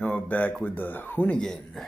Now we're back with the Hoonigan.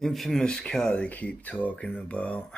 Infamous car they keep talking about.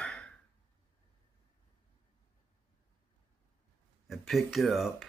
I picked it up.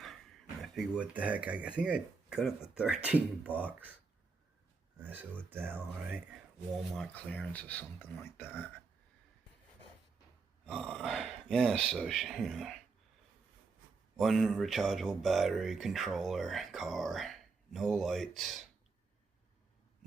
I figured, what the heck? I think I got it for 13 bucks. I said, what the hell, right? Walmart clearance or something like that. Yeah, so, you know, one rechargeable battery, controller, car, no lights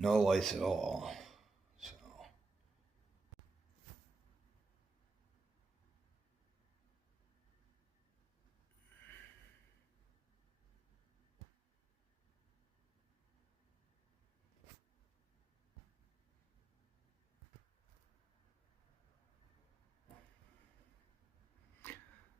at all.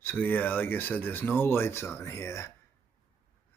So yeah, like I said, there's no lights on here.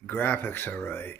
The graphics are right.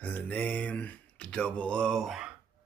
And the name, the 00,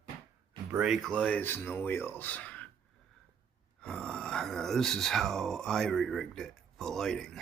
the brake lights, and the wheels. Now this is how I re-rigged it for lighting.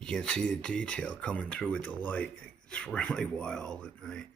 You can see the detail coming through with the light. It's really wild at night.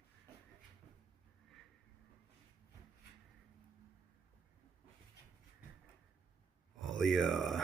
All the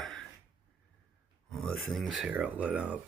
things here are lit up.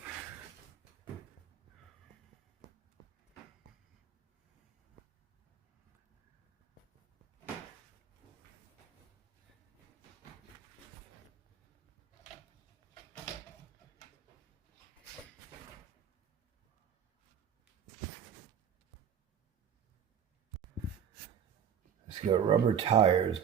It's got rubber tires,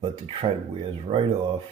but the tread wears right off.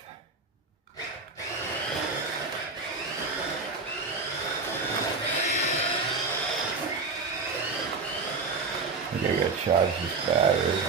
I think I gotta charge this battery.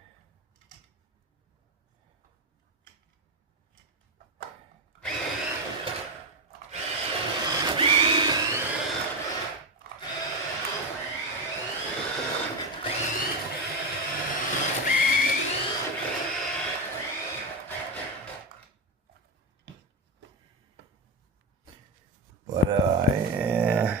But yeah,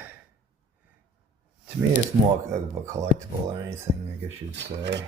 to me it's more of a collectible than anything, I guess you'd say.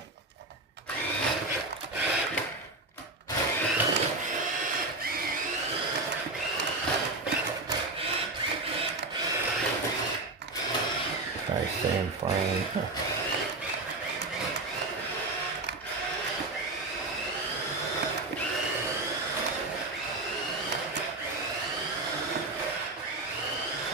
Nice same frame.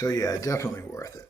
So yeah, definitely worth it.